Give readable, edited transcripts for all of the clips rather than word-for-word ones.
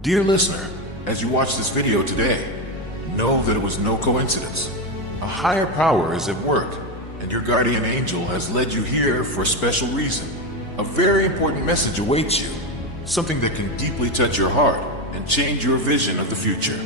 Dear listener, as you watch this video today, know that it was no coincidence. A higher power is at work, and your guardian angel has led you here for a special reason. A very important message awaits you, something that can deeply touch your heart and change your vision of the future.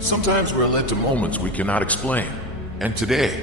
Sometimes we're led to moments we cannot explain, and today,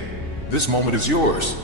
this moment is yours.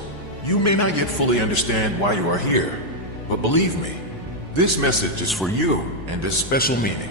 You may not yet fully understand why you are here, but believe me, this message is for you and has special meaning.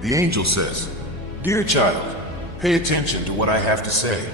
The angel says, "Dear child, pay attention to what I have to say."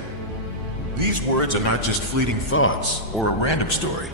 These words are not just fleeting thoughts or a random story.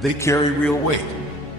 They carry real weight.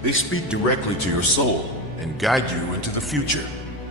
They speak directly to your soul and guide you into the future.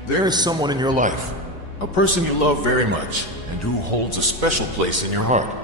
There is someone in your life, a person you love very much and who holds a special place in your heart.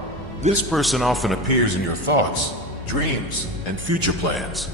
This person often appears in your thoughts, dreams, and future plans.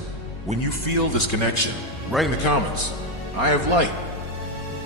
When you feel this connection, write in the comments, "I have light."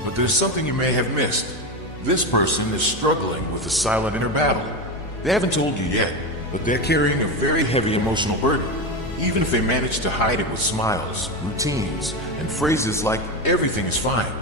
But there's something you may have missed. This person is struggling with a silent inner battle. They haven't told you yet, but they're carrying a very heavy emotional burden, even if they manage to hide it with smiles, routines, and phrases like "everything is fine."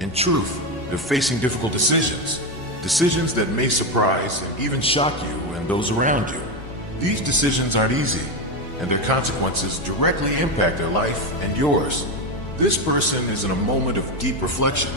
In truth, they're facing difficult decisions that may surprise and even shock you and those around you. These decisions aren't easy, and their consequences directly impact their life and yours. This person is in a moment of deep reflection.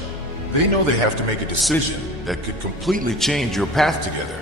They know they have to make a decision that could completely change your path together.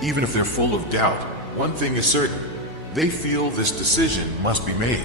Even if they're full of doubt, one thing is certain. They feel this decision must be made.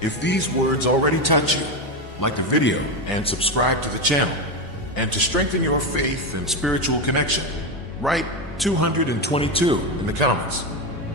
If these words already touch you, like the video and subscribe to the channel. And to strengthen your faith and spiritual connection, write 222 in the comments.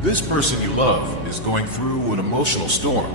This person you love is going through an emotional storm.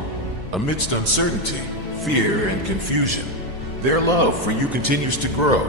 Amidst uncertainty, fear, and confusion, their love for you continues to grow.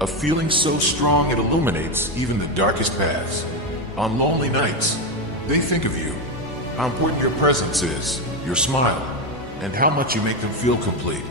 A feeling so strong it illuminates even the darkest paths. On lonely nights, they think of you, how important your presence is, your smile, and how much you make them feel complete.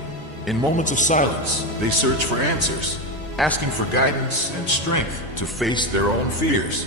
In moments of silence, they search for answers, asking for guidance and strength to face their own fears.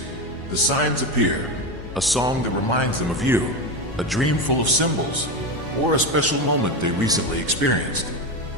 The signs appear, a song that reminds them of you, a dream full of symbols, or a special moment they recently experienced.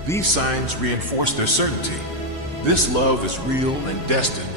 These signs reinforce their certainty. This love is real and destined.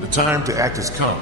The time to act has come.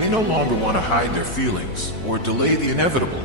They no longer want to hide their feelings or delay the inevitable.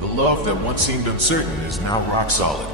The love that once seemed uncertain is now rock solid.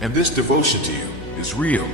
And this devotion to you is real.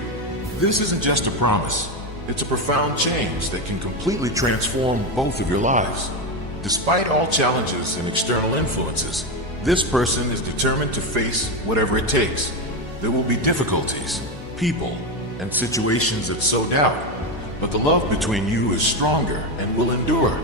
This isn't just a promise. It's a profound change that can completely transform both of your lives. Despite all challenges and external influences, this person is determined to face whatever it takes. There will be difficulties, people, and situations that sow doubt, but the love between you is stronger and will endure.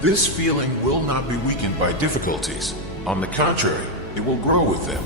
This feeling will not be weakened by difficulties. On the contrary, it will grow with them.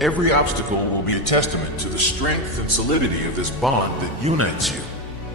Every obstacle will be a testament to the strength and solidity of this bond that unites you,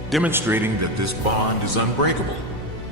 demonstrating that this bond is unbreakable.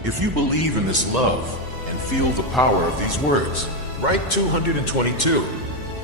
If you believe in this love and feel the power of these words, write 222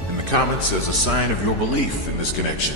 in the comments as a sign of your belief in this connection,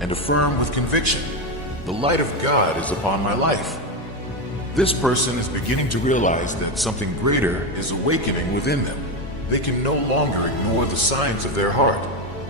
and affirm with conviction, "The light of God is upon my life." This person is beginning to realize that something greater is awakening within them. They can no longer ignore the signs of their heart.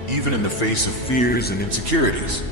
Even in the face of fears and insecurities,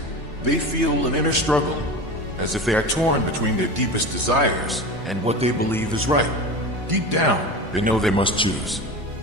they feel an inner struggle, as if they are torn between their deepest desires and what they believe is right. Deep down, they know they must choose,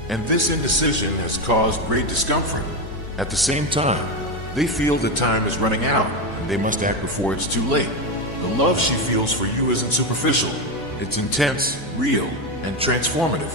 and this indecision has caused great discomfort. At the same time, they feel that time is running out and they must act before it's too late. The love she feels for you isn't superficial. It's intense, real, and transformative.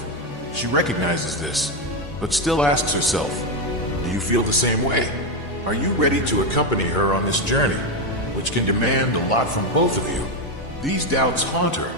She recognizes this, but still asks herself, do you feel the same way? Are you ready to accompany her on this journey, which can demand a lot from both of you? These doubts haunt her.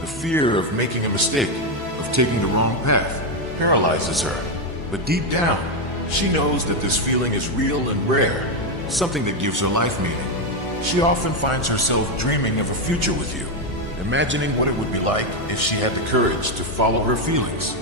The fear of making a mistake, of taking the wrong path, paralyzes her. But deep down, she knows that this feeling is real and rare, something that gives her life meaning. She often finds herself dreaming of a future with you, imagining what it would be like if she had the courage to follow her feelings.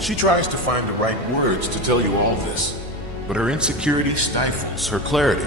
She tries to find the right words to tell you all this, but her insecurity stifles her clarity.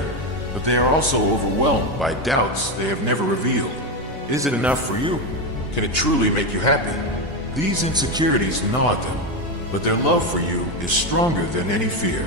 But they are also overwhelmed by doubts they have never revealed. Is it enough for you? Can it truly make you happy? These insecurities gnaw at them, but their love for you is stronger than any fear.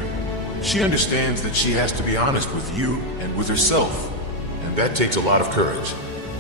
She understands that she has to be honest with you and with herself, and and that takes a lot of courage.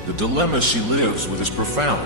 The dilemma she lives with is profound.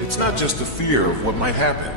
It's not just the fear of what might happen,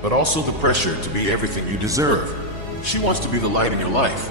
but also the pressure to be everything you deserve. She wants to be the light in your life,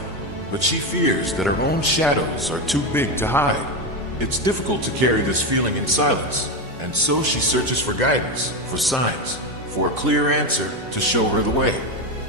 but she fears that her own shadows are too big to hide. It's difficult to carry this feeling in silence, and so she searches for guidance, for signs, for a clear answer to show her the way.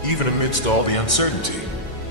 Even amidst all the uncertainty,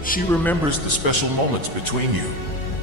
she remembers the special moments between you.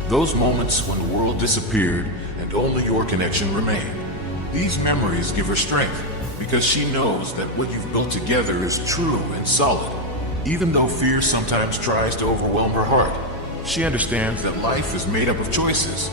Those moments when the world disappeared and only your connection remained. These memories give her strength because she knows that what you've built together is true and solid. Even though fear sometimes tries to overwhelm her heart, she understands that life is made up of choices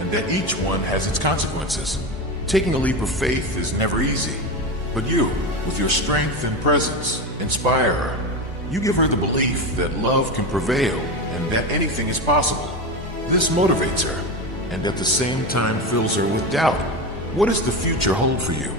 and that each one has its consequences. Taking a leap of faith is never easy, but you, with your strength and presence, inspire her. You give her the belief that love can prevail and that anything is possible. This motivates her, and at the same time fills her with doubt. What does the future hold for you?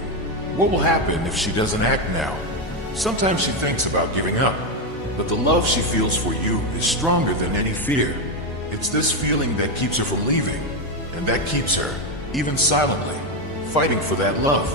What will happen if she doesn't act now? Sometimes she thinks about giving up, but the love she feels for you is stronger than any fear. It's this feeling that keeps her from leaving, and that keeps her, even silently, fighting for that love.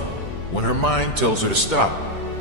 When her mind tells her to stop,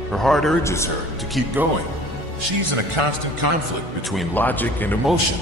her heart urges her to keep going. She's in a constant conflict between logic and emotion.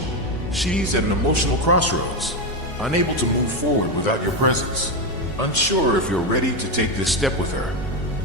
She's at an emotional crossroads, unable to move forward without your presence, unsure if you're ready to take this step with her.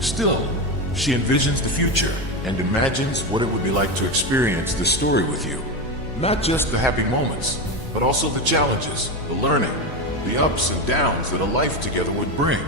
Still, she envisions the future and imagines what it would be like to experience this story with you. Not just the happy moments, but also the challenges, the learning, the ups and downs that a life together would bring.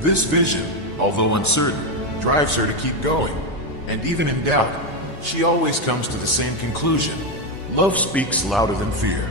This vision, although uncertain, drives her to keep going. And even in doubt, she always comes to the same conclusion. Love speaks louder than fear.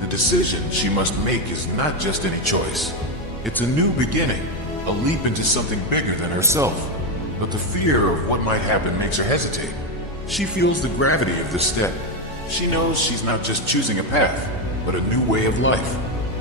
The decision she must make is not just any choice. It's a new beginning, a leap into something bigger than herself. But the fear of what might happen makes her hesitate. She feels the gravity of this step. She knows she's not just choosing a path, but a new way of life.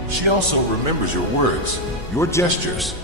She also remembers your words, your gestures,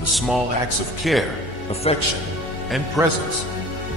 the small acts of care, affection, and presence.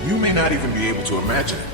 You may not even be able to imagine it,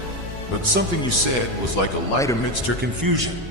but something you said was like a light amidst her confusion.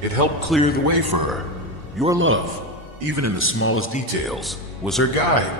It helped clear the way for her. Your love, even in the smallest details, was her guide,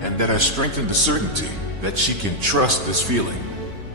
and that has strengthened the certainty that she can trust this feeling.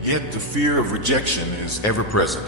Yet the fear of rejection is ever present.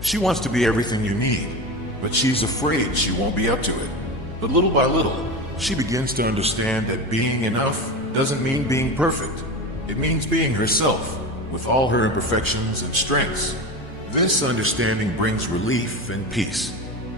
She wants to be everything you need, but she's afraid she won't be up to it. But little by little, she begins to understand that being enough doesn't mean being perfect. It means being herself, with all her imperfections and strengths. This understanding brings relief and peace.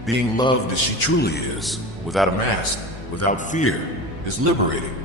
Being loved as she truly is, without a mask, without fear, is liberating.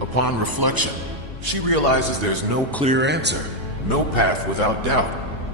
Upon reflection, she realizes there's no clear answer, no path without doubt.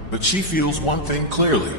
But she feels one thing clearly.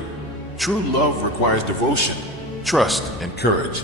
True love requires devotion, trust, and courage.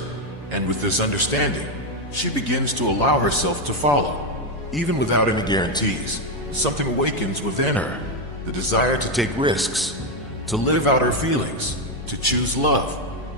And with this understanding, she begins to allow herself to follow. Even without any guarantees, something awakens within her. The desire to take risks, to live out her feelings, to choose love.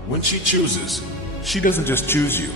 When she chooses, she doesn't just choose you.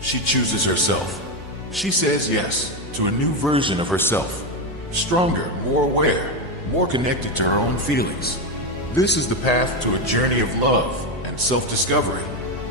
She chooses herself. She says yes to a new version of herself. Stronger, more aware, more connected to her own feelings. This is the path to a journey of love and self-discovery.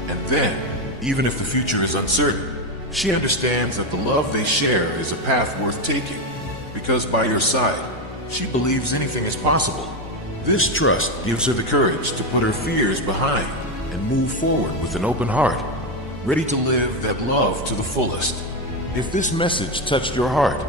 And then, even if the future is uncertain, she understands that the love they share is a path worth taking. Because by your side, she believes anything is possible. This trust gives her the courage to put her fears behind and move forward with an open heart, ready to live that love to the fullest. If this message touched your heart,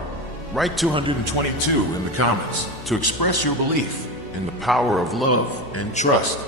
write 222 in the comments to express your belief in the power of love and trust.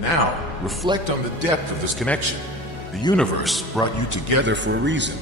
Now, reflect on the depth of this connection. The universe brought you together for a reason.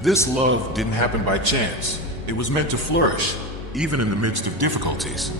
This love didn't happen by chance. It was meant to flourish, even in the midst of difficulties.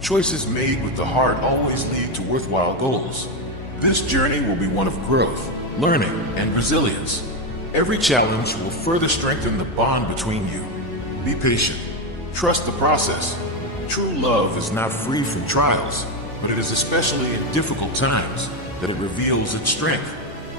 Choices made with the heart always lead to worthwhile goals. This journey will be one of growth, learning, and resilience. Every challenge will further strengthen the bond between you. Be patient. Trust the process. True love is not free from trials, but it is especially in difficult times that it reveals its strength.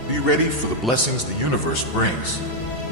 Be ready for the blessings the universe brings.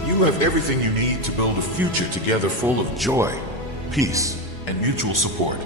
You have everything you need to build a future together full of joy, peace, and mutual support.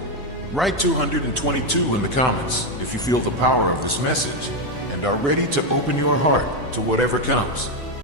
Write 222 in the comments if you feel the power of this message and are ready to open your heart to whatever comes.